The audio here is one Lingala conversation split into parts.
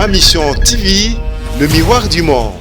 Ma Mission TV, le miroir du monde.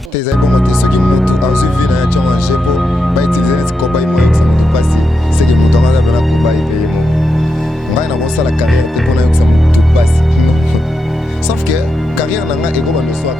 Sauf que carrière n'a pas de soi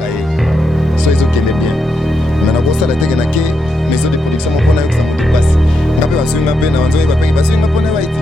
soyez ok les bien. Mais la grosse la tête n'a que maison de production mon poney que ça me dépasse.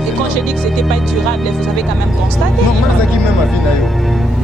Et quand j'ai dit que c'était pas durable, vous avez quand même constaté. Non, moi ça qui même a vie na yo.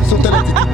Sauter la petite nuit.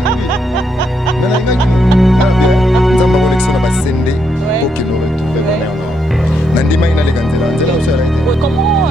Mais la gars qui nous avons collection là bas sendé pour que nous tout fait bonheur. Nandima ina les gantela, nzela aussi la. Comment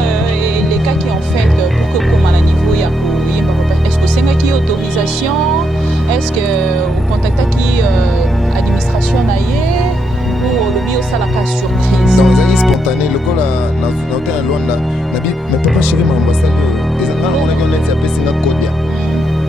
les cas qui ont fait pour que comme à niveau il y a est-ce que c'est qui autorisation? Est-ce que vous contactez qui administration naïe ou le bio ça la cas surprise? Non, ils sont spontanés. Le coup là, dans l'hôtel à Luanda, nabi, mais papa chéri m'a ambassade. Ils ont on a gagné un petit peu Singapour.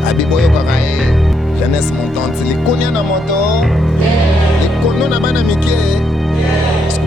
Abi boyo karae, jeunesse montante. Les konya na moto, les kono na bana mike.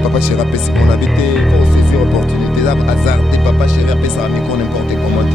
Papa chéri a payé on habitait pour saisir opportunité. Hasard, papa chéri a payé ça micro n'importe comment.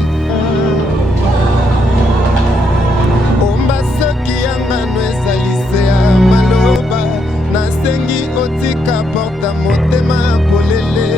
Nasengi otika porta motema polele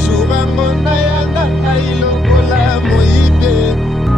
Jurango na yanga ailokola moibe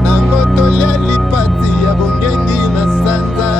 Nango tolia lipati ya bongengi na sanza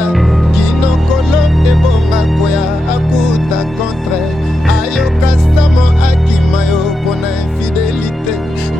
Kinokolo ebonga koya akuta contre Ayoka samo akimayo pona infidélité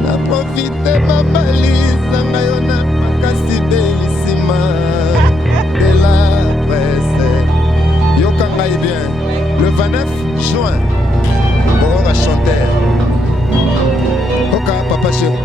Na profite babali sanga yo na makasi belisima De la presse Yokangai bien le 29 juin, on va chanter. Oka papa chéri.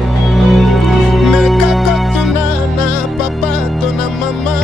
Mais kaka tunana papa tona mama.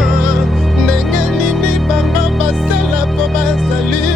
Nenge nini banga basela po basali.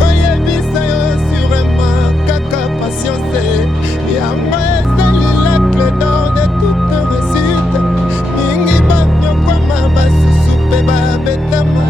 Oye bisa yo sûrement kaka patience. Yango ezali la clé d'or de toute réussite. Mingi ba nyokwa maba susu pe ba betama.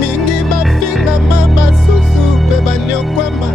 Mingi ba finga maba susu pe ba nyokwama.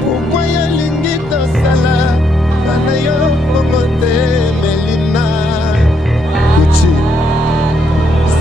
Pourquoi ya lingi tosala Bana yo momote Melina Gucci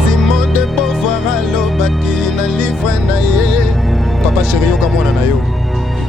Simone de Beauvoir alobaki na livre na ye Papa chéri yo kamona na yo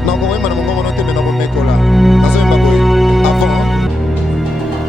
Nango wema na mongo monote mena bomekola Nazo yemba boy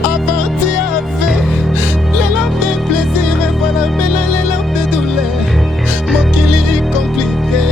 Avant tu avais les lampes de plaisir et voilà maintenant les lampes de douleur Mokili compliqué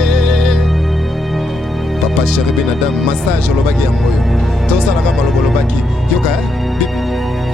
Papa chéri benadam massage lobaki ya moyo Tosa la kama lobaki yoka bip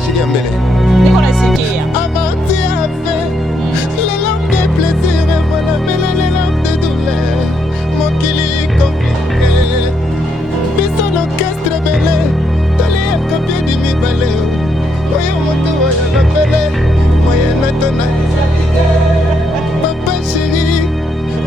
chiki mbele Niko nasikia Avant tu avais les lampes de plaisir et voilà maintenant les lampes de douleur Mokili compliqué Biso l'orchestre belé Tali ya kapie di mi balé Oya moto oya na belé Moya na tona Papa chéri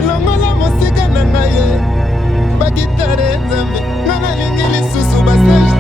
Longola mosika na ngaye Bagitare nzambe Nana lingi lisusu basage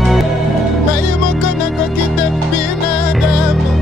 Naye moko nakokite bina dame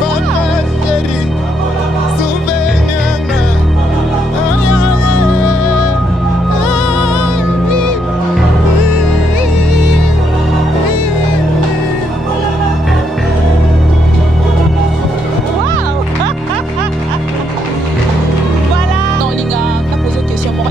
Papa chéri Souvenyanga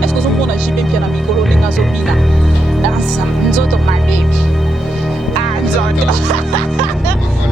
est-ce que vous avez JP Pierre Amicolo, les Gazobina dans un ma baby.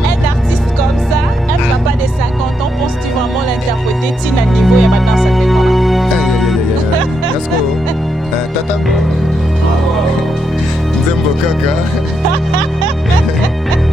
Un artiste comme ça, un papa de 50 ans, penses-tu vraiment l'interpréter? Tina niveau, il y a maintenant ça fait Est-ce que Tata Nzembo Kaka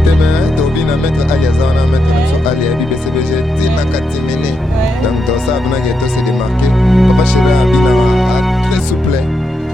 Teme, Tobina maître Aliazana, maître Ali Abi BCBG, Tina Katimene. Donc, dans ça, Abnageto s'est démarqué. Papa Chéri Abina très souple.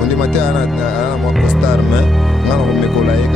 On dit matin à moi costard, mais on me colle avec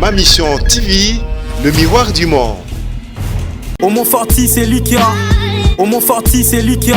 Ma Mission TV, le miroir du monde. Au Montforti, c'est lui qui a. Au Montforti, c'est lui qui a.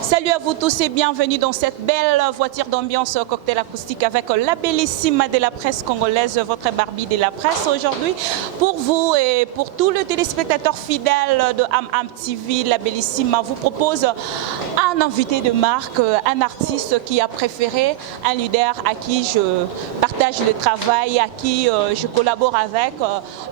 Salut à vous tous et bienvenue dans cette belle voiture d'ambiance cocktail acoustique avec la bellissima de la presse congolaise, votre Barbie de la presse aujourd'hui. Pour vous et pour tous les téléspectateurs fidèles de Am TV, la bellissima vous propose un invité de marque, un artiste qui a préféré, un leader à qui je partage le travail, à qui je collabore avec.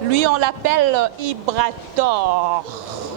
Lui, on l'appelle Ibrator.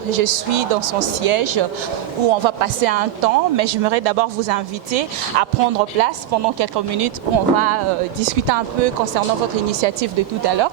Je suis dans son siège où on va passer un temps, mais j'aimerais d'abord vous inviter à prendre place pendant quelques minutes où on va discuter un peu concernant votre initiative de tout à l'heure.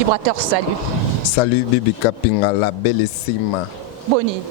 Ibrator, salut. Salut Bibi Kapinga, la bellissima. Boni.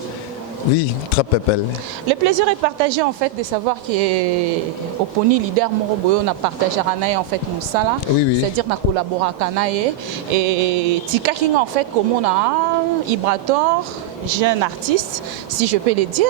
Oui, très belle. Le plaisir est partagé en fait de savoir qu'au Pony leader Moroboyo on a partagé Ranae en fait Moussala, oui. C'est-à-dire qu'on a collaboré avec Ranae et Tika King en fait comme on a Ibrator, jeune artiste si je peux le dire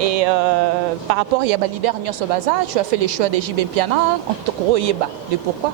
et par rapport à Yaba leader Nyonso Baza, tu as fait le choix de JB Piana, on te croit Yeba, de pourquoi?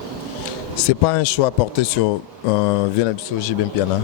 C'est pas un choix porté sur Vienabso JB Piana,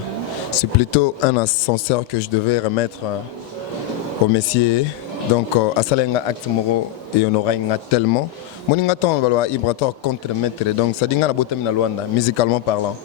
c'est plutôt un ascenseur que je devais remettre au messier. Donc à Salenga acte moro et on aura tellement moninga ton valwa Ibrator contre maître donc ça dit nga la botem na Luanda musicalement parlant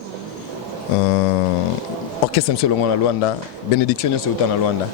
orchestre monsieur longo na Luanda bénédiction c'est autant na Luanda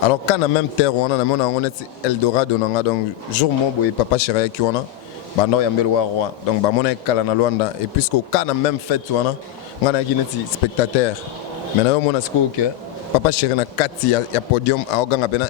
alors quand na même terre on a on est Eldorado nanga donc jour mo boy papa chéri qui on a bando ya mbelo roi donc ba mona kala na Luanda et puisqu'au quand na même fête on a ngana kineti spectateur mais na yo mona siko que papa chéri na kati ya podium a oganga pena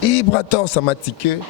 Ibrator ça m'a tiqué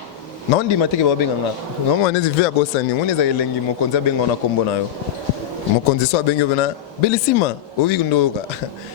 non ndi mateke ba benganga non on est vu à bosani on est elengi mo konza benga na kombo na yo mo konzi so benga bena bellissima obi ndoka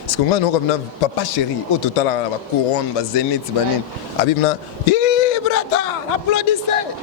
parce que ngana ko bena papa chéri au total la couronne ba zénith banine abibna Ibrator applaudissez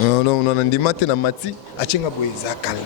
non ndi mate na mati achenga boyeza calme.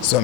Son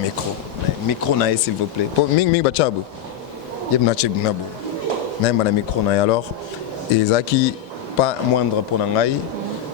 micro naïe s'il vous plaît. Pour ming bachabou. Yeb nachib nabou. Naïm bana micro naïe alors. Et Zaki pas moindre pour nangaï.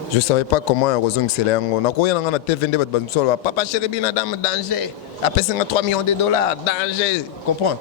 Je savais pas comment heureusement que c'est là. On a quoi na TV ndé bat bansolo. Papa chéri bina dame danger. Après 3 millions de dollars danger. Comprends?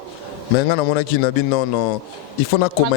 Mais ngana mona ki nabi non. Il faut na comment.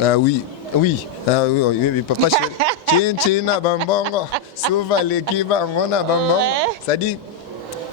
Ah oui. Oui, papa chéri na bambongo. Souva l'équipe ngona bambongo. Ça dit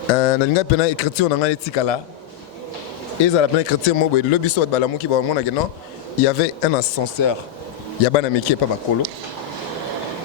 nalinga pena écriture na ngani tikala et ça la pena écriture mo le biso ba la mo ki ba mo na non il y avait un ascenseur il y a bana meki pas bakolo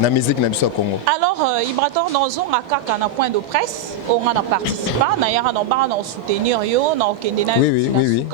na musique na biso Congo. Alors Ibrator dans un kaka na point de presse on a participé na yara na ba na soutenir yo na okende na oui.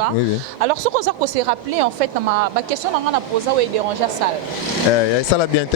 Alors ce qu'on a se rappeler en fait ma question na ngana poser ou déranger salle ça la bien.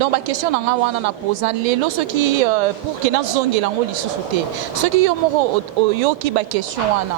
Donc la question na wana na posa lelo ceux qui pour que na zongela ngo lisusuté ceux qui yomoro yo ki ba question wana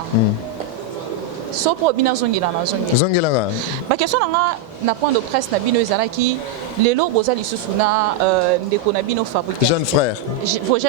so pro bina zongela na zongela ba question na point de presse na bino ezala ki lelo boza lisusu na ndeko na bino Fabrice jeune frère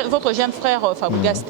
votre jeune frère Fabrice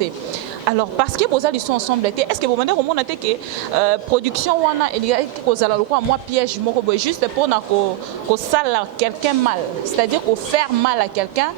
alors parce que boza sont ensemble est-ce que vous demandez au monde que production wana il y a kozala lokwa moi piège moko boy juste pour na ko sala quelqu'un mal c'est-à-dire ko faire mal à quelqu'un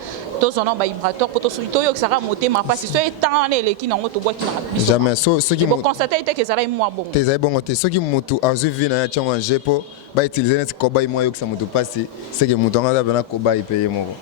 tous on a ba Ibrator pour tous to yo que ça va monter ma passe so étant les qui nango to bois qui na jamais ce qui vous constatez que ça là moi bon tes bon ce qui mutu azu vi na ya en jepo ba utiliser net kobai moi yo que ça mutu passe c'est que mutu ngana bana kobai payer moko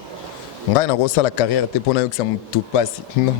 ngai na ko sala carrière te pona yo que ça mutu passe non.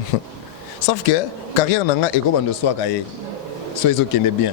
Sauf que carrière nanga ego bando soa kaye so ezo kende bien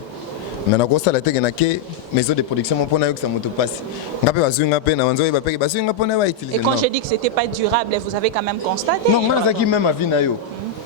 mais na ko sala te na ke maison de production mon pona yo que ça moto passe ngape bazunga pe na wanzo ba pe bazunga pona ba utiliser. Et quand j'ai dit que c'était pas durable vous avez quand même constaté non moi zaki même avis na yo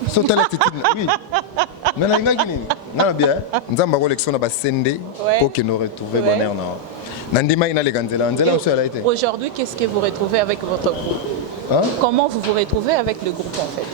so telle attitude oui mais na ngaki nini ngana bien nzamba collection na ba sende pour que nous retrouver bonheur na nandima ina le ganzela nzela so la été. Aujourd'hui qu'est-ce que vous retrouvez avec votre groupe comment vous vous retrouvez avec le groupe en fait?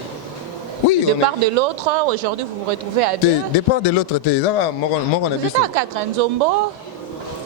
Oui, de part de l'autre, aujourd'hui vous vous retrouvez à deux. De part de l'autre, vous êtes à 4, Nzombo?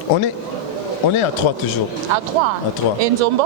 On est à 3 toujours. À 3. À 3. Et Nzombo?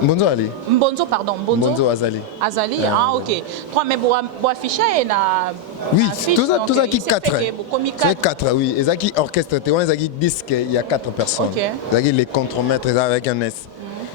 Mbonzo Ali. Mbonzo, pardon. Mbonzo Azali. Azali, ok. 3, mais pour afficher, il y a. Oui, tout ça qui 4. C'est 4, oui. Et ça qui orchestre, on a disque, il y a 4 personnes. Ok. Ça qui les contremaîtres avec un S.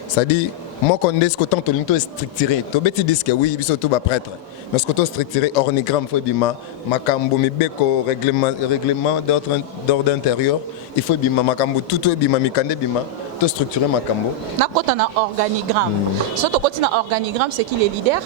Ça dit. Moi, quand on est content, on est structuré. Tu peux dire que oui, il faut prêtre. Mais ce que tu es structuré, ornigramme, il faut bima, makambo, mibeko, règlement d'ordre intérieur. Il faut bima, makambo, tout est bima, mikande bima. Tu es structuré, makambo. Quand on a organigramme, ce que tu as organigramme, c'est qui les leaders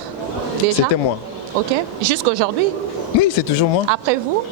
déjà? C'était moi. Ok. Jusqu'aujourd'hui? Oui, c'est toujours moi. Après vous?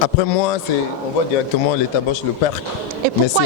Après moi, on voit directement les taboches, le père. Et pourquoi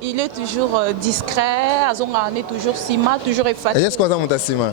il est toujours discret, on est toujours sima, toujours effacé? Est-ce que vous avez sima?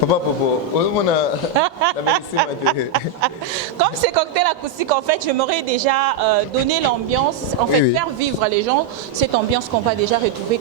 Papa Popo, comme c'est cocktail acoustique, en fait, j'aimerais déjà donner l'ambiance, en fait, faire vivre les gens cette ambiance qu'on va déjà retrouver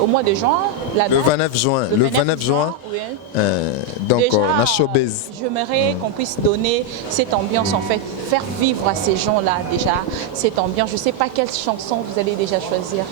au mois de juin. Le 29 juin. Le 29 juin. Oui. Donc, déjà, on a showbiz. J'aimerais qu'on puisse donner cette ambiance, en fait, faire vivre à ces gens-là déjà cette ambiance. Je ne sais pas quelle chanson vous allez déjà choisir.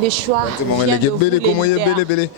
Les choix viennent de vous, les leaders.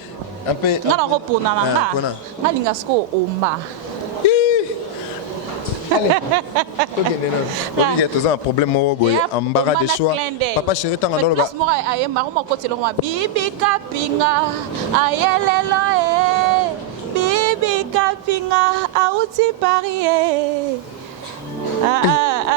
Un peu. Non, repos, non, Malingasko, Oma. Allez. Il y a toujours un problème au boy. Embarras des choix. Papa chéri, t'en as le bas. Bibi kapinga, ayelelo Bibi kapinga, auti parie.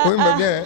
Oui, mais bien.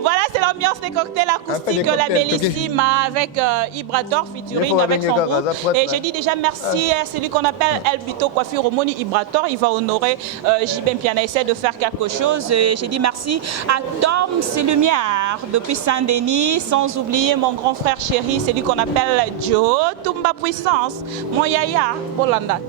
Voilà, c'est l'ambiance des cocktails acoustiques, la Bellissima avec Ibrator featuring avec son groupe. Et je dis déjà merci à celui qu'on appelle Elbito Coiffure Omoni Ibrator. Il va honorer Jibem Piana, essaie de faire quelque chose. Et j'ai dit merci à Tom Lumière depuis Saint-Denis, sans oublier mon grand frère chéri, celui qu'on appelle Joe Tumba Puissance, mon yaya, Bolanda,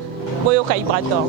Boyoka Ibrator.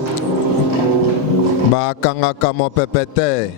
Bakanga kamo pepete.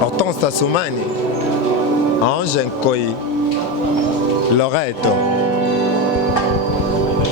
Hortense Tassoumani, Ange Nkoi, Loreto.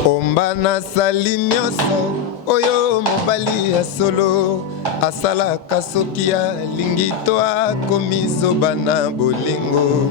Ombana salinyoso, oyo mobali ya solo, asala kasokia lingito akomizo bana bolingo.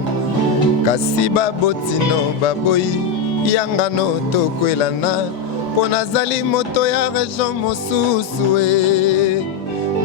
Kasi babotino baboyi, yangano tokwelana, ponazali moto ya région mosusu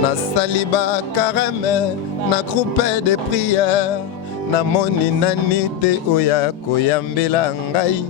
na saliba karame, na groupe de prière, na moni nanite oya koyambela ngai,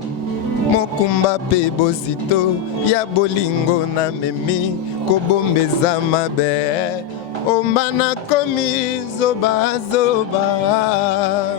mokumba pe bosito, ya bolingo na memi, kobombeza mabe, ombana komi zoba zoba.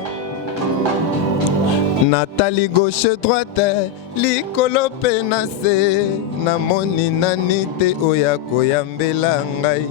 Nathalie gauche droite, likolo pe na se, na moni nanite oya koyambela ngai,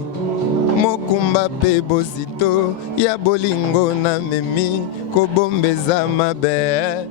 mokumba pe bosito, ya bolingo na memi, kobombeza mabe,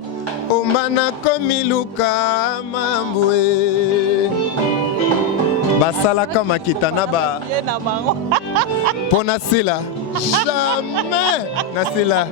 ombana komi luka mambwe. Basalaka makita na ba pona sila, jamais na sila.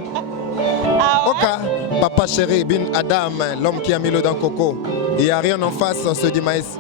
Oka, papa chéri, bin Adam, l'homme qui a mis l'eau dans Coco. Il n'y a rien en face, on se dit maïs.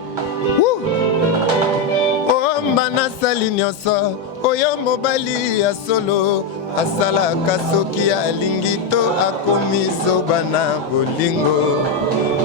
Oh, mbana salinyoso, oyo mobali ya solo, asala kasoki ya lingito, akomizo bana bolingo.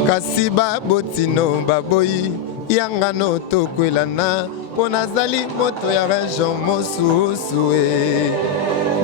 Kasiba botino baboyi, yangano tokwelana, ponazali moto ya région mosusue.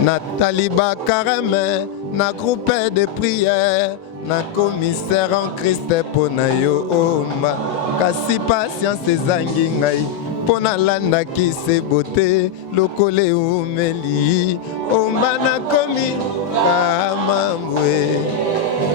Nathalie Bakarame, na groupe de prière, na commissaire en Christ pona yo oma. Kasi patience ezangi ngai, pona landa ki se bote, lokole umeli, omba na komi kamambwe.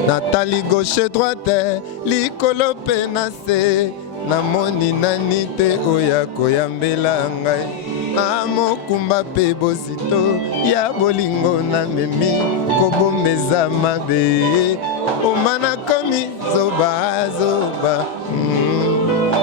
Nathalie gauche droite, likolo pe na se, na moni nanite oya koyambela ngai. Amokumba pe bosito, ya bolingo na memi, kobombeza mabe, omana komi zoba zoba.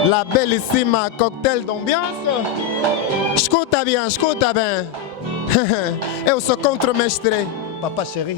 La Bellissima, cocktail d'ambiance. Escuta bien, Et on se contre-mestre. Papa chéri,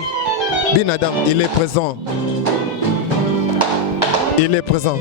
Bin Adam, il est présent. Il est présent.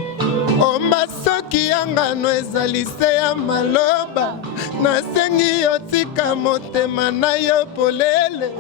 Ombasoki yanga no ezali se ya maloba, nasengi yo tika motema na yo polele,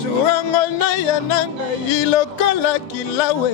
shurango na ya nanga ilokola kilawe,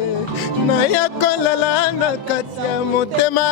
na ya kolala na kati ya motema,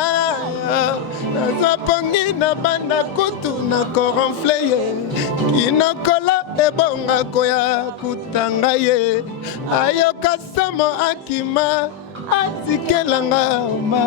nazwa pongi na banda kutu na koronfle ye, kinokola ebonga koya kutanga ye ayoka samo akima atikelanga ma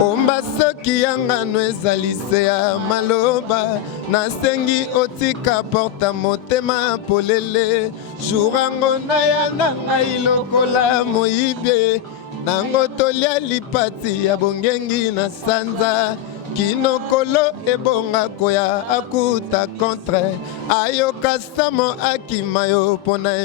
omba soki yangano ezali se ya maloba nasengi otika porta motema polele jurango na ya na ngai lokola moyibe nango tolia lipati ya bongengi na sanza kinokolo ebonga koya akuta contre ayoka samo akima yo pona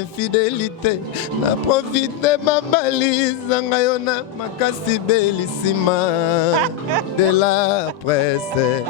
infidélité na profite babalizanga yo na makasi belisima de la presse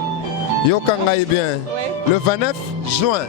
yoka ngai bien le 29 juin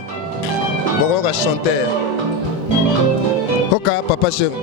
bokoka chanter oka papa chéri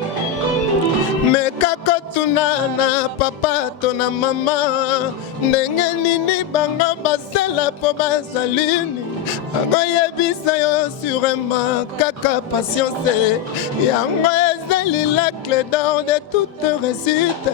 mekakotuna na papa to na mama ndenge nini bango basala po bazalini akoyebisa yo surement kaka patience yango ezali la clé d'or de toute réussite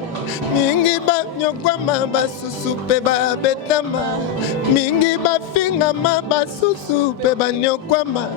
mingi banyokwama basusu mpe babetama mingi bafingama basusu mpe banyokwama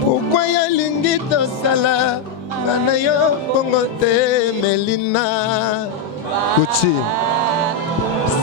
pourkui yalingi tosala Ana yo bongo te Melina Kuchi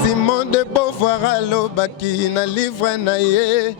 Simone de Beauvoir alobaki na livre na ye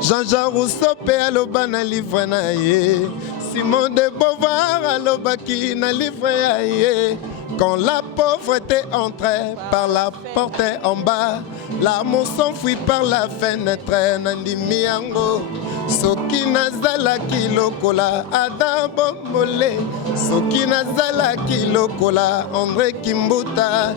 Jean-Jacques Rousseau pe aloba na livre na ye Simone de Beauvoir alobaki na livre ya ye Quand la pauvreté entrait par la porte en bas l'amour s'enfuit par la fenêtre nandimi yango soki nazalaki lokola Adam Bombolé soki nazalaki lokola André Kimbuta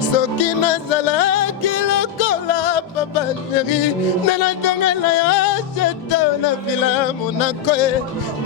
soki nazalaki lokola Papa Chéri nenatongela ya cheta na vila Monaco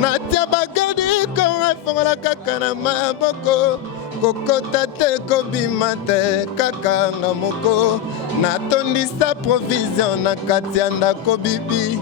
natia bagardi kon afongola kaka na maboko kokota te kobima te kaka nga moko natondisa provision na kati ya ndako bibi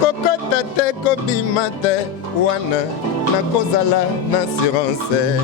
kokota te kobima te wana nakozala na assurance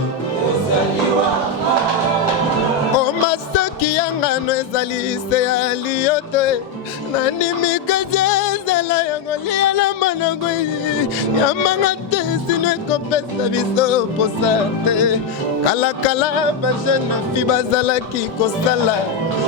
omasoki yangano ezali se ya liyoto nandimi kazi ezala yango liala manango yamanga te sino ekopesa biso posa te kalakala bajene fi bazalaki kosala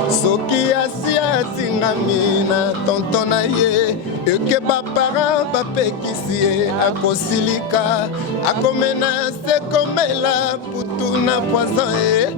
soki asi atingami na tonton na ye eke baparent bapekisi ye akosilika akomena se komela putu na poison ye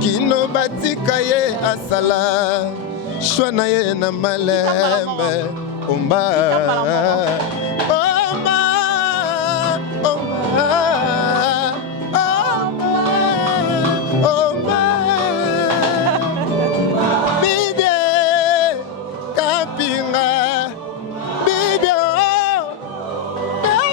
kino batika ye asala shwa na ye na malembe omba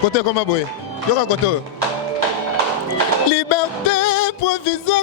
Côté comme boy. Liberté provisoire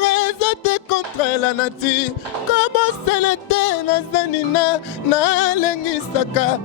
était contre la nature. Comme celle na zanina na lengisaka.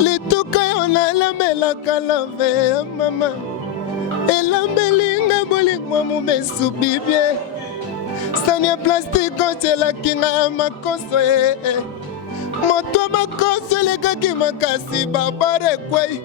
Lituka on a la mela kalave mama. Et la belinga bolingo mo besu bibie. Sanya plastique on la kinga makoso moto makoso lekaki makasi babare kwei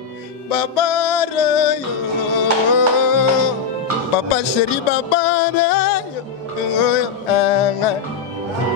babare yo papa chéri babare yo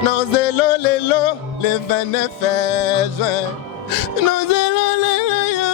nozelo lelo le 29 juin nozelo lelo yo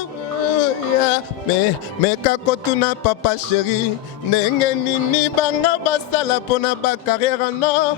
me kakotuna papa chéri ndenge nini banga basala pona ba carrière no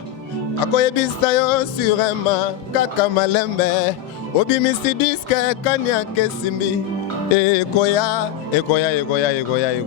akoyebisa yo surema kaka malembe obimisi diske kanya kesimbi ekoya.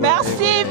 Merci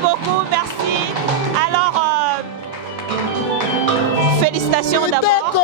beaucoup, merci. Alors félicitations d'abord.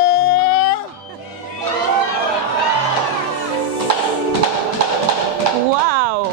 Waouh,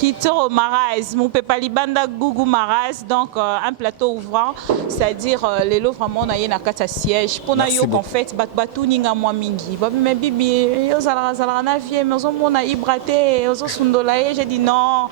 Kitoro Marais, mon pépali banda Gougou Marais, donc un plateau ouvrant, c'est-à-dire les lots vraiment on a une carte à siège. Pour nous en fait, batou ninga moi mingi. Mais bibi, yo zala na vie, mais on a ibraté, on sundolaye, j'ai dit non.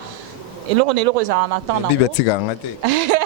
Et là on est là en attendant. Bibi tika ngate.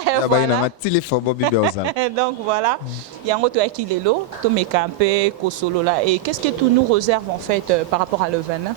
Ya ba ina matili fo bibi ozala. Donc voilà, il y a un autre qui est là, to me camper, ko solo là. Et qu'est-ce que tout nous réserve en fait par rapport à le 29?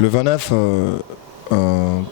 Le 29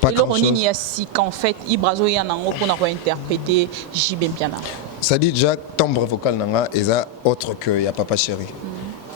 pas grand chose. En fait, Ibrazo y en a pour interpréter JB Mpiana. Ça dit déjà timbre vocal nanga eza autre que ya Papa Chéri.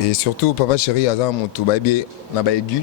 Et surtout Papa Chéri aza mutu baby na ba aigu.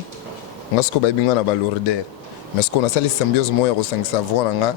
Ngasko baby nga na ba lourdeur. Mais ce qu'on a sali symbiose moya ro sang sa voix nanga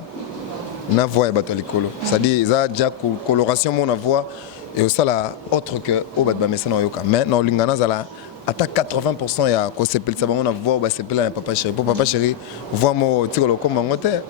na voix bato likolo. Ça dit eza déjà coloration mon voix et au sala autre que au bat ba mesana yoka. Mais non lingana zala à 80% ya ko sepel ça on a voir ba sepel na Papa Chéri. Pour Papa Chéri voix mo tikolo comme ngote.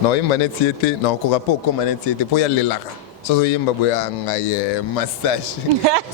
Non yimba net yete na ko rapport comme net yete pour ya lelara. So yimba boya ngaye massage.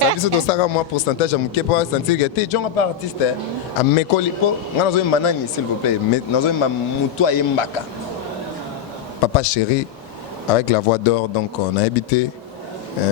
Ça biso to saka moi pourcentage am kepa sentir que tu jonga pas artiste a mekoli po ngana zo yimba nani s'il vous plaît. Mais nazo yimba mutu ayimbaka. Papa Chéri avec la voix d'or donc on a habité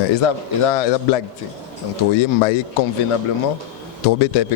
eza blague. Donc to yimba convenablement.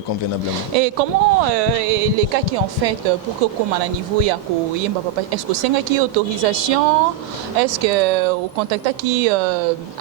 Convenablement. Et comment les cas qui ont fait pour que comme à niveau il y a est-ce que c'est qui autorisation, est-ce que au contact qui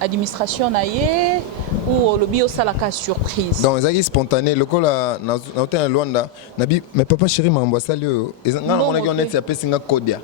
administration naie ou le bio ça la cas surprise. Donc ils spontané le cola na hôtel Luanda nabi mais Papa Chéri mamba salio ezanga on a eu net ya pesinga kodia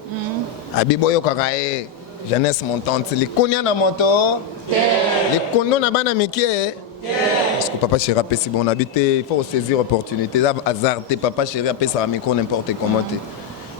abi boyo kakae jeunesse montante les konya na moto les kono na bana mikie. Parce que Papa Chéri a si bon habité, il faut saisir l'opportunité. Hasard, Papa Chéri a sa micro n'importe comment.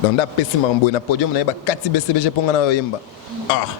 Donc, là, si mambo na podium, na ba 4 BCBG pour ngana yemba. Ah,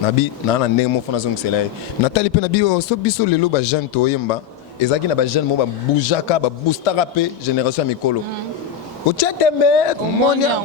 nabi na nemo fona zong c'est là. Nathalie pe nabi so biso lelo ba jeune to yemba. Ezaki na ba jeune mo ba boujaka ba booster rapé génération mikolo. O tchetembe komonia.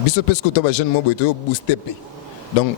Biso pesco to ba jeune mo bo to booster pe. Donc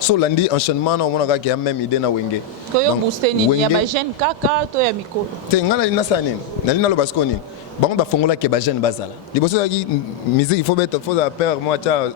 so landi enchaînement na mona ka même idée na wenge ko yo booster ni ya ba jeune kaka to ya mikolo te ngala lina sani nalina lo basko ni bango ba fongola ke ba jeune bazala liboso yaki musique il faut mettre faut à père moi cha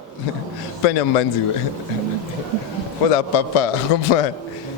peine mbandi faut à papa comprends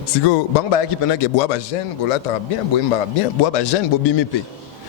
siko bango ba yaki pena ke boa ba jeune bola ta bien boimba bien boa ba jeune bobimi pe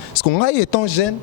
parce qu'on a étant jeune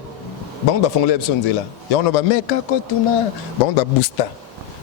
bango ba fongola option nzela ya on ba meka ko tuna bango ba booster.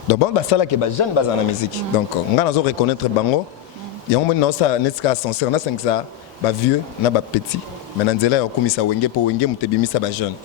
Donc bon bah ça là que bah jeune base en musique. Donc on a reconnaître bango. Et on a ça netka ascenseur na 5 ça bah vieux na bah petit. Maintenant nzela ya komisa wenge po wenge mutebimisa bah jeune.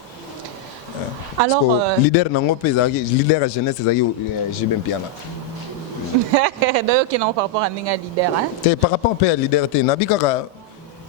Alors leader nango pesa leader à jeunesse ezaki JB Mpiana. D'ailleurs qui non par rapport à ninga leader hein. C'est par rapport à leader té nabika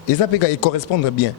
ils correspondent bien.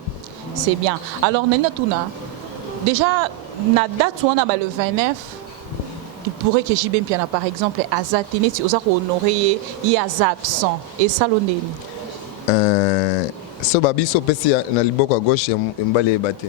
C'est bien. Alors nena tuna déjà na date on a bah le 29. Il pourrait que JB Mpiana par exemple azatene ti oza ko honorer y aza absent et saloneli so babi so pesi na liboko à gauche ya mbale bate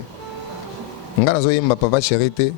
ngana zo yemba Papa Chéri te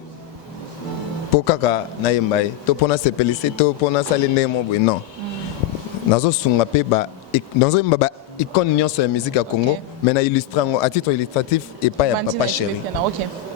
po kaka na yemba to pona se pelisi to pona salende mo bwe non nazo sunga pe ba nazo yemba ba icône nyonso ya musique à Congo mais na illustrango à titre illustratif et pas ya Papa Chéri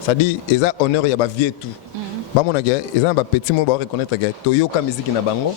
ça dit eza honneur ya ba vieux tout. Bamona ke ezana ba petit mo ba reconnaître ke toyoka musique na bango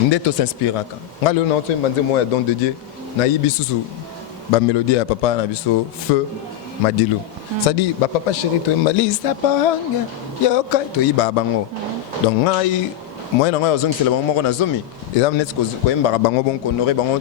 ndeto s'inspiraka ngalo na oto mbanze mo ya don de Dieu na yibi susu ba mélodie ya papa na biso feu madilu ça dit ba Papa Chéri to mbalisa panga yoka to yiba bango donc ngai moyen na ozong c'est le moment na zomi ezana net ko yemba bango bon ko honorer bango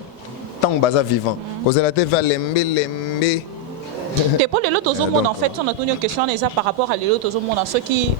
tant baza vivant ko zela te va lembe T'es pas les autres monde en fait on a une question par rapport à les autres monde ceux qui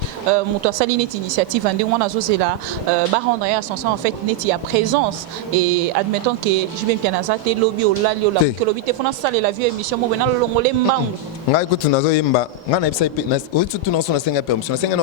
montent ça l'initiative initiative on a zosé là bah rendre à son en fait net il y a présence et admettons que JB Mpiana za te lobby au la que lobby te fona salle la vie émission mo na longole mbangu nga ikutu nazo yemba nga na epsa na otu na so na senga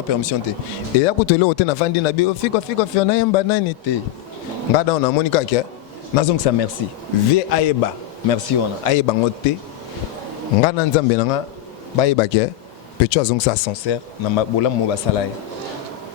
permission te et ya kutu le hotel na vandi na bio fiko fiona yemba nani te nga da na monika ke nazo ngsa merci vie ayeba merci ona ayeba ngote ngana nzambe nanga bayeba ke pecho azongsa ascenseur na bola mo basala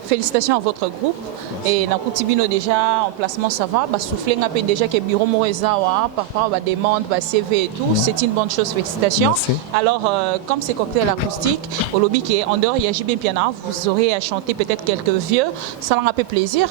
félicitations à votre groupe. Et dans Koutibino déjà, emplacement ça va. Bah, souffler un peu déjà que bureau Morezawa, par rapport à des demandes, CV et tout. C'est une bonne chose, félicitations. Merci. Alors, comme c'est cocktail acoustique, au lobby qui est en dehors, il y a JB Piana, vous aurez à chanter peut-être quelques vieux. Ça m'a fait plaisir.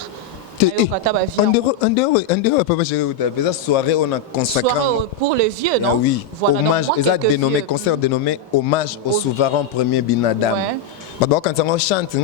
En dehors, Papa Chéri, vous avez soirée, on a consacré. Soirée pour les vieux, non? Ah oui, voilà, hommage, donc, ils ont dénommé, concert dénommé Hommage au souverain premier Binadam. Ouais. Quand on chante,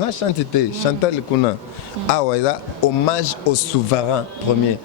Chantal Kuna. Ah ouais, hommage au souverain premier.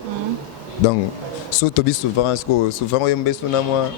Donc, si tu es souverain, souverain, tu es souverain.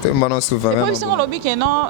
C'est maintenant souverain. Et puis, si on lobby que non,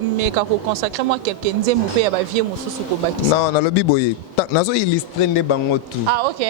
mais quand on consacre moi quelqu'un qui me paye à vie, mon sous baki. Non, na lobby boy. Na zo illustré ne bango tout. Ah ok.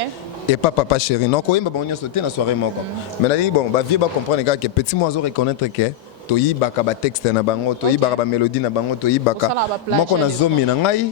Et pas Papa Chéri. Non, quand on va bonner sauter na soirée moi. Mais là bon, ba vie ba comprendre que petit moi zo reconnaître que toyi baka ba texte na bango, toyi baka ba mélodie na bango, toyi baka. Moko na zomi na ngai.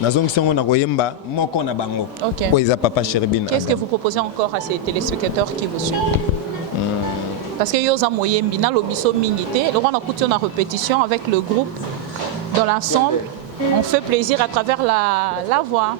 Na zongi songo na koyemba moko na bango. Ok. Ko isa Papa Chéri bin. Qu'est-ce que vous proposez encore à ces téléspectateurs qui vous suivent? Parce que yoza moyembi na lobiso mingité, le roi na couture en répétition avec le groupe dans l'ensemble, on fait plaisir à travers la voix.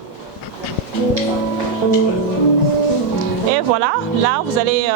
Et voilà, là vous allez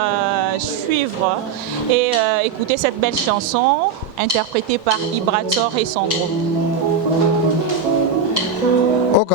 suivre et écouter cette belle chanson interprétée par Ibrator et son groupe. Ok,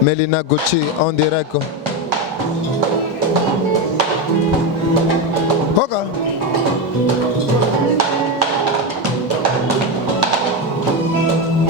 Melina Gauthier en direct. Ok.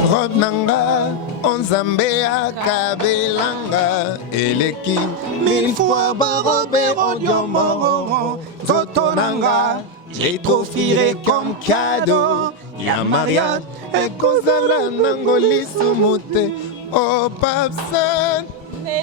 Rodnanga, on zambea kabelanga, eleki, 1000 fois barobero diomoro, zotonanga, j'ai trop firé comme cadeau, ya mariage, et kozala nangoli sumute, oh papsan,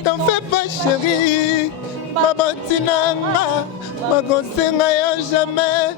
t'en fais pas chérie, babantinanga, bagonsenga ya jamais,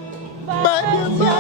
badema,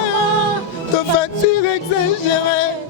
te facture exagérée.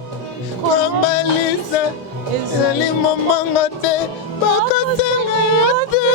Balise, ezali momango te, bakosenga yo te,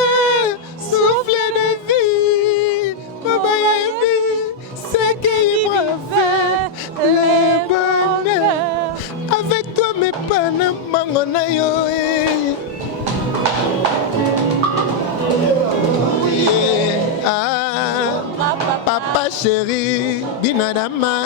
souffle de vie, baba yebi, c'est qu'il va faire le bonheur. Avec toi mes panes, mango na yo. Ah, Papa Chéri, Binadama.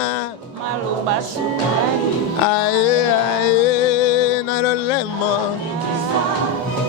Aye, aye, narolemo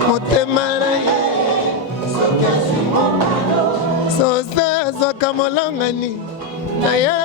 motema na ye sosa soka molongani na ye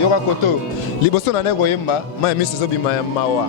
yoka koto liboso na ndeko yemba maya miso zobima ya mawa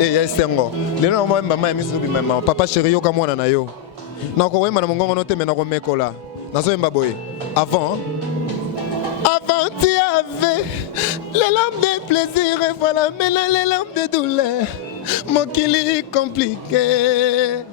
ya esengo lelo na moyemba maya miso zobima ya mawa Papa Chéri yoka mwana na yo nakoyemba na mongongo no teme nakomekola nazoyemba boye avant tu avais les larmes de plaisir et voilà maintenant les larmes de douleur. Mon kili compliqué.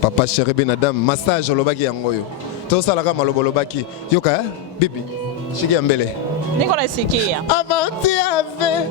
Papa Chéri Binadam, massage lobaki yangoyo. Tout ça la malobo lobaki. Yoka, bibi, chigi ambele. Nicolas Sikia. Avant tu avais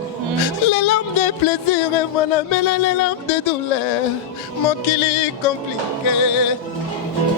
les larmes de plaisir et voilà maintenant les larmes de douleur. Mon kili compliqué.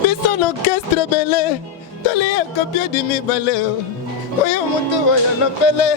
Bisson orchestre belé. Tali a copié de mi balé. Oyo moto oyo na pele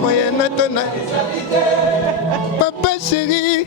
moye na tona Papa Chéri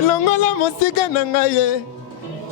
longola mosika na ngai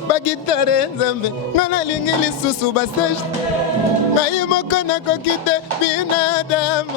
ba gitare nzambe ngana lingi lisusu ba stage ngai moko na kokite Binadam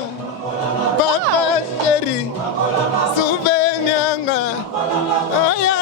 Papa Chéri souvenianga aya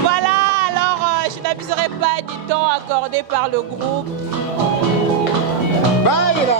Voilà, alors je n'abuserai pas du temps accordé par le groupe.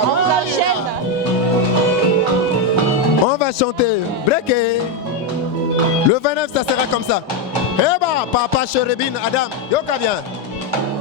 On enchaîne. On va chanter, breaké. Le 29, ça sera comme ça. Eh bah, Papa Chéri Binadam, yoka bien.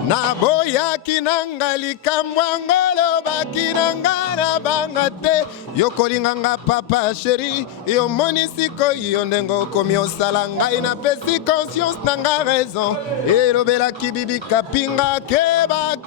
naboyaki nanga likambo ngolo bakinanga na bangate yokolinganga papa sheri yo monisiko yo ndengo komi osala ngai na pesi conscience nanga raison elobelaki bibi kapinga keba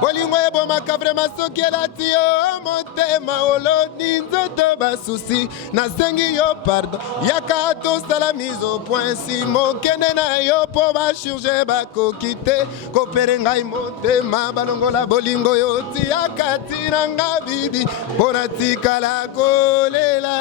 bolingo ebomaka vrema soki elati yo motema oloni nzoto basusi nasengi yo pardon yaka tosala mise au point si mokende na yo po bashurge bakoki te kopere ngai motema balongola bolingo yo tiaka tinanga bibi mpona tikala kolela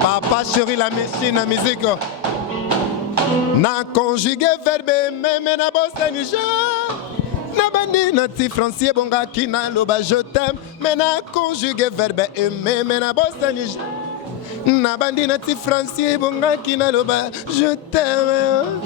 papa chéri la machine à musique na conjugué verbe meme na bosani je na bandi na ti francier bonga kina loba je t'aime mais na conjugué verbe meme na bosani je na bandi na ti francier bonga kina loba je t'aime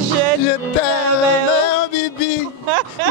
je t'aime oh bibi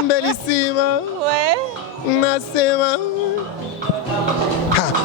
bellissima Ouais. nasema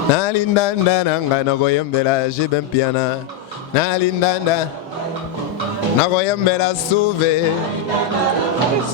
nalindanda nanga nakoyembela jibe mpiana nalindanda nakoyembela suve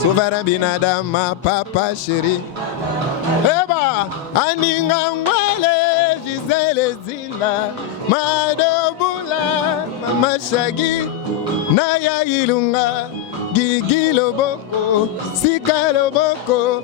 suvera binadama papa sheri eba aninga ngwele Gisele Zinda madobula mama shagi naya ilunga Gigi Loboko Sika Loboko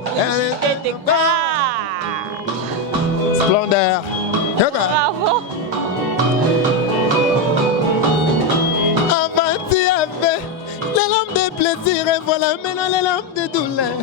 Splendeur. Bravo. Avanti avait les lampes de plaisir et voilà maintenant les lampes de douleur.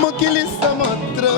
Mon qu'il se montre.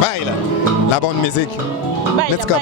Baila, la bonne musique. Let's go,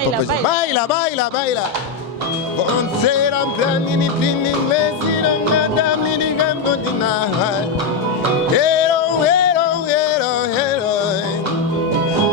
baila, baila, baila. Bon, c'est la pleine mini plini, mais si l'on a d'âme, ni gamme continua. Hello, hello, hello, hello.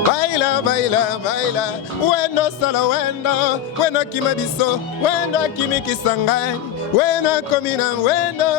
Baila, baila, baila. Wendo sala wendo, wendo kimabiso, wendo kimi kisangai, wendo komina wendo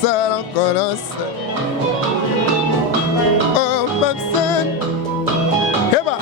sala kolos. Oh, Babson. Heba.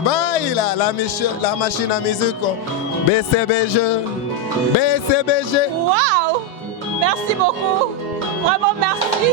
Baila, la machine à musique. BCBG. Waouh! Merci beaucoup. Vraiment, merci.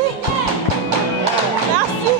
Merci.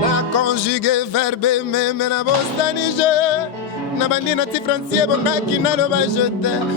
La conjugué verbe même na bostani je. Na bandina ti francier bonga ki na lo ba je t'aime.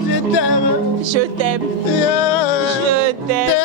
Je t'aime. Je t'aime. Je t'aime.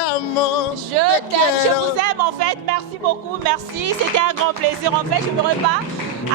Je t'aime. Je vous aime. aime en fait. Merci beaucoup. Merci. C'était un grand plaisir. En fait, je ne m'aurais pas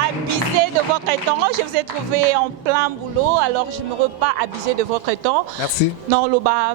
abusé de votre temps. Je vous ai trouvé en plein boulot. Alors, je ne m'aurais pas abusé de votre temps. Merci. Non, Loba,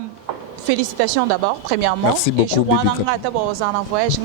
félicitations d'abord, premièrement. Merci beaucoup, et je Bibi. en voyage,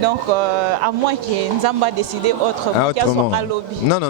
donc, à moins que Nzamba décidé autrement. Autrement. Non.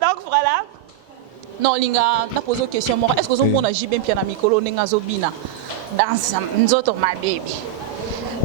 Donc, voilà. Non, Linga, tu as posé une question. Est-ce que vous avez bien piano Mikolo Nenga Zobina dans Nzoto, ma baby?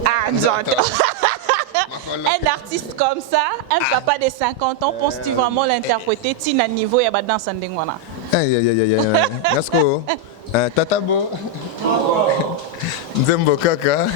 Ah, Nzoto. Un artiste comme ça, un papa de 50 ans, penses-tu vraiment l'interpréter? Tu as niveau, il y a dans Sandengwana. Gasko, Tatabo, Nzembo Kaka.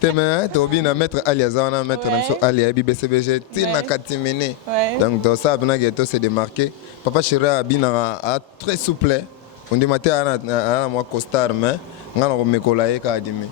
Tema tobina maître Aliazana maître Namso Ali BCBG tina katimene. Donc dans ça bina geto se démarquer. Papa Chira bina a très souple. On dit maté à moi costard mais ngana me kolaye ka adimi.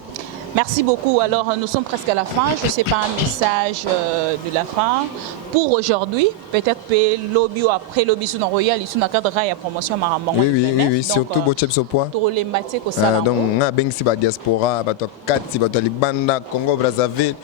Merci beaucoup. Alors, nous sommes presque à la fin. Je ne sais pas un message de la fin. Pour aujourd'hui, peut-être que lobby ou après lobby sous Royal, ils sont dans cadre de promotion Maramon. Oui, surtout Bochep Sopoa. Pour les matières au salon. Donc, on a bien si la diaspora, Kati, Libanda, Congo, Brazzaville,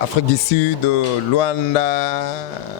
Afrique du Sud, Luanda,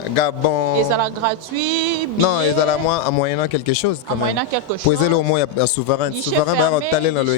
Gabon. Ils sont gratuits. Non, ils sont à moyennant quelque chose. À moyennant quelque chose. Pour eux, au moins, il y a souverain. Souverain, il y a dans le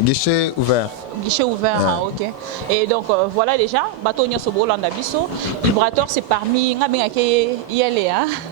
guichet ouvert. Guichet ouvert, ah, ok. Et donc voilà déjà, bateau Nyosobo Landabiso. Vibrator, c'est parmi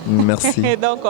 Merci. Et donc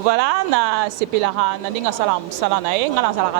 voilà, c'est Pelara, Nandinga Salam Salanae,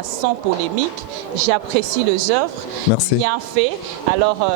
sans polémique. J'apprécie les œuvres. Merci. Bien fait. Alors,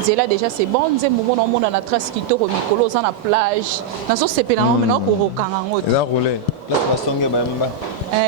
Nzela déjà c'est bon. Nzembo on a trace qui toro Mikolo dans la plage. Dans ce c'est Pelara maintenant pour Rokangango. Ça roulé. place basonge bayamba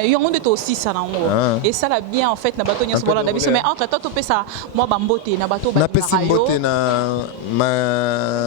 yango nde aussi ça nango et ça la bien en fait na bato nyonso bolanda biso mais entre temps topesa mwa bambote na bato napesi mbote na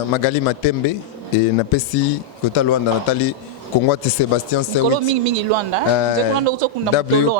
Magali Matembe et napesi kota Luanda Nathalie Kongwati Sébastien Kolo mingi mingi Luanda Zekulanda utokunda motolo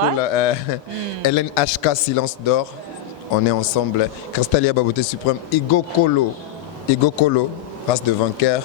Hélène HK Silence d'or on est ensemble Crystalia Baboté Suprême Igo Kolo race de vainqueur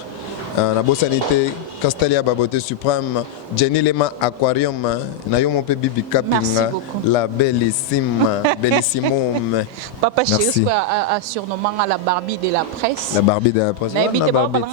la Bossanité Crystalia Baboté Suprême Jenny Lema Aquarium Nayo mon pe Bibi Kapinga la bellissime bellissimum Papa Chéri a surnommé la Barbie de la presse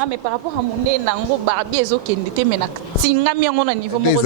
mais par rapport à mon nango Barbie ezokendete mais na tingami yango na niveau moko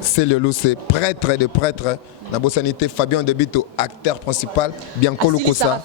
c'est le loup c'est prêtre de prêtre la Bossanité Fabien Debito acteur principal Bianco Lukosa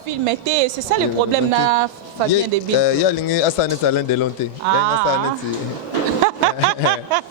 c'est ça le problème na Fabien Debito ya lingi asane talent de lonté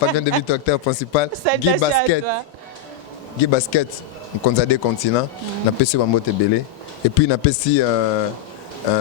Fabien Debito acteur principal Guy Basket Konzade continent na pesi Bambote Belé et puis na pesi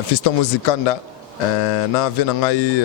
Fiston Muzikanda na venangai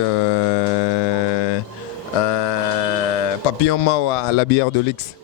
Papillon Mawa la bière de l'X.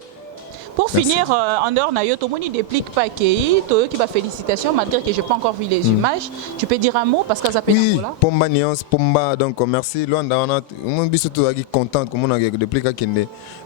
Pour finir, en dehors Nayo, tout le monde ne déplique pas qui va félicitations, malgré que je n'ai pas encore vu les images. Tu peux dire un mot parce que ça peut oui, Pomba Nuance, Pomba, donc merci. Luanda, on est surtout content que mon a dépliqué qui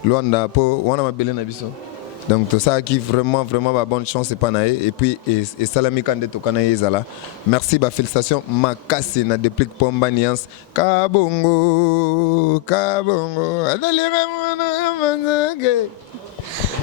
Luanda, pour on a belé na biso. Donc tout ça qui vraiment ma bonne chance c'est pas naé et puis et salami kande to kana ezala. Merci ba félicitations makasi na déplique Pomba Nuance. Kabongo.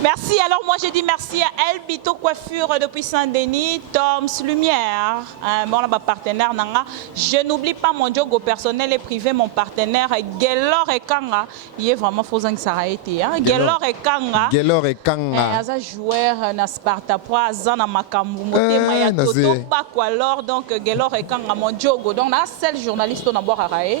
Merci, alors moi je dis merci à Elbito Coiffure depuis Saint-Denis, Toms Lumière, mon partenaire Nanga. Je n'oublie pas mon jogo personnel et privé, mon partenaire Gelor et Kanga. Il est vraiment faux que ça a été. Gelor et Kanga. Gelor et Kanga. Un joueur na Sparta Poa, Zana Makambu, Motema Toto Bako alors donc Gelor et Kanga mon jogo. Donc là seul journaliste on a boire araé.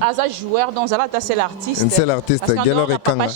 Aza joueur donc Zala c'est l'artiste. C'est l'artiste Gelor et Kanga.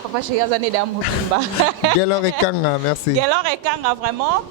Papa chéri Azane Gelor et Kanga, merci. Gelor et Kanga, vraiment,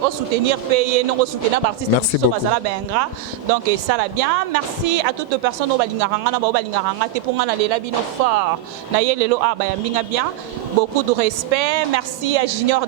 au soutenir payé, non au soutenir l'artiste. Merci beaucoup. Donc, ça va bien. Merci à toutes les personnes au Balingaranga, au Balingaranga, Teponga, Nalela Bino fort. Naye Lelo Abayambinga bien. Beaucoup de respect. Merci à Junior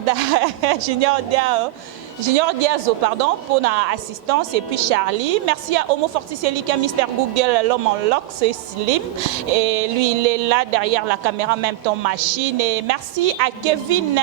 Diazo, pardon, pour l'assistance et puis Charlie. Merci à Homo Forticellica, Mister Google, l'homme en lock, c'est Slim. Et lui, il est là derrière la caméra, même ton machine. Et merci à Kevin,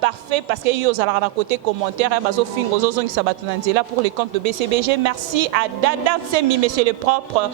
parfait, parce qu'il y a un côté commentaire, pour les comptes de BCBG. Merci à Dada Tsemi, monsieur le propre,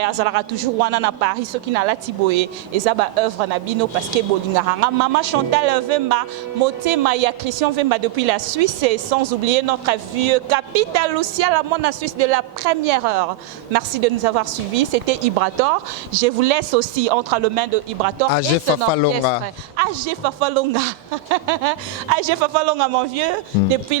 Azalara toujours Wana à Paris, ceux qui n'a la Tiboé, et ça va œuvre Nabino, parce que Bolingaranga, Maman Chantal Vemba, Moté Maya Christian Vemba depuis la Suisse et sans oublier notre vieux Capital Lucia, la mona suisse de la première heure. Merci de nous avoir suivis. C'était Ibrator. Je vous laisse aussi entre les mains de Ibrator. AG Fafalonga. AG Fafalonga. AG Fafalonga, mon vieux. Depuis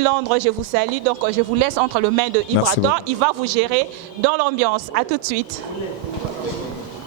Londres, je vous salue. Donc, je vous laisse entre les mains de Ibrator. Il va vous gérer dans l'ambiance. À tout de suite.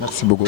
Merci beaucoup.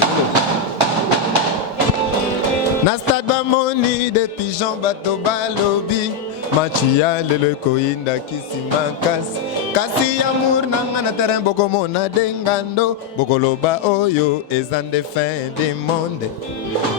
Nastad Bamoni depuis Jean Bateau Balobi. Machia lele koinda kisimakas kasi amour nanga na terrain boko mona dengando bokoloba oyo ezande fin du monde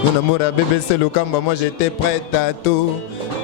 mon amour a bébé c'est le kamba moi j'étais prête à tout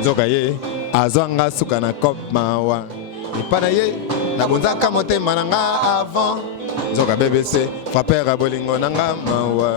zokaye azwanga suka na kop mawa ipanaye na bonzaka motema nanga avant zoka bébé c'est frapper bolingo nanga mawa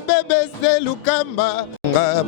bébé c'est Lukamba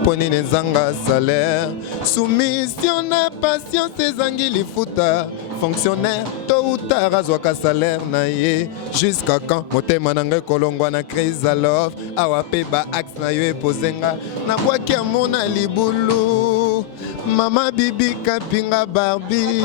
poni nezanga salaire soumission na patience ezangi lifuta fonctionnaire tôt ou tard azwaka salaire na ye jusqu'à quand motema nanga kolongwa na crise love awa pe ba axe na yo epozenga na bwaki ya mona libulu mama bibi kapinga Barbie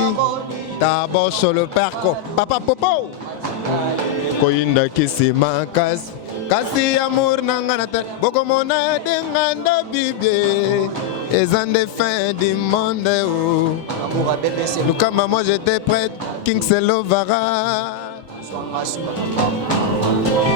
d'abord sur le perco papa popo koinda kisima kasi amour nanga na terre boko mona denganda bibie ezande fin du monde oh amour à bébé c'est Lukamba moi j'étais prête King Selovara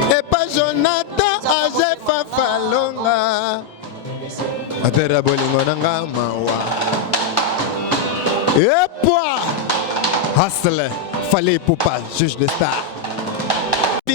et pas Jonathan AG Fafalonga atera bolingo nanga mawa et poids hustle fallait pour pas juge de star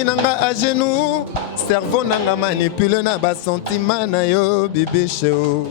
Natoki nanga à genoux, cerveau nanga manipule na ba sentiment na yo bébé cheo.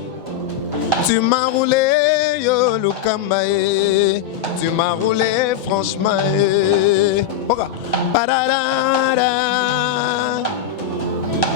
Tu m'as roulé yo lukamba eh. Tu m'as roulé franchement eh. Oka pararara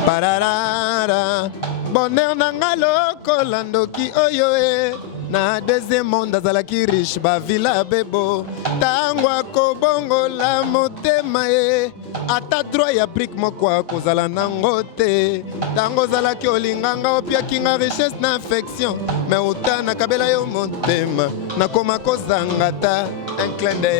pararara bonheur nanga lokola ndoki oyo eh. Na deuxième monde azalaki riche ba villa bebo tango akobongola motema ye ata droit ya brique moko akozala nango te tango ozalaki olinganga opiaki nga richesse na affection me uta nakabela yo motema nakoma kozanga ta un clin d'œil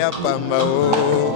ya pamba o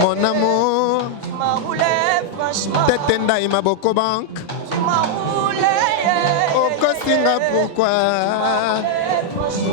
mon amour tete ndai maboko banque Okosinga pourquoi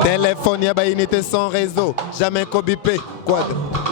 téléphone ya ba unité sans réseau jamais kobipé quad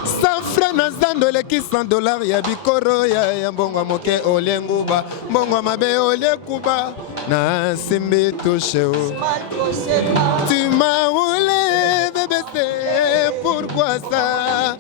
100 francs na zando leki $100 ya bikoro ya mbongo moke olenguba mbongo mabe olekuba na simbi touché o tu m'as roulé bébé c'est pourquoi ça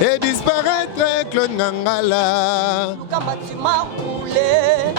et disparaître Claude Ngangala tu m'as roulé.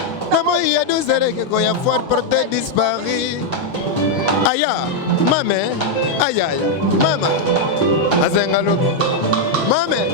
il y a 12 heures que y a fort porté disparu. Aïe, maman, aïe, aïe, maman, azengalo, maman.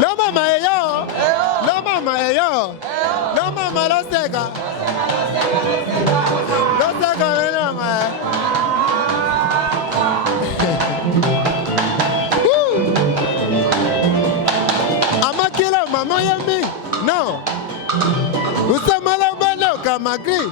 La maman est yo, la maman est yo, la maman lo sega, lo sega menanga. Maman yami, non. Vous êtes malade, non, Kamagri.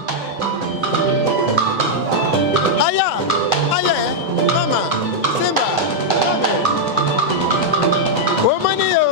Aïe, aïe, maman, Simba, Omanio.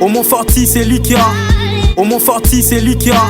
Au Montforti, c'est Likia. Au Montforti, c'est Likia.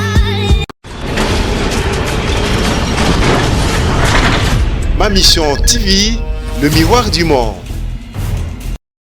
Ma mission TV, le miroir du monde.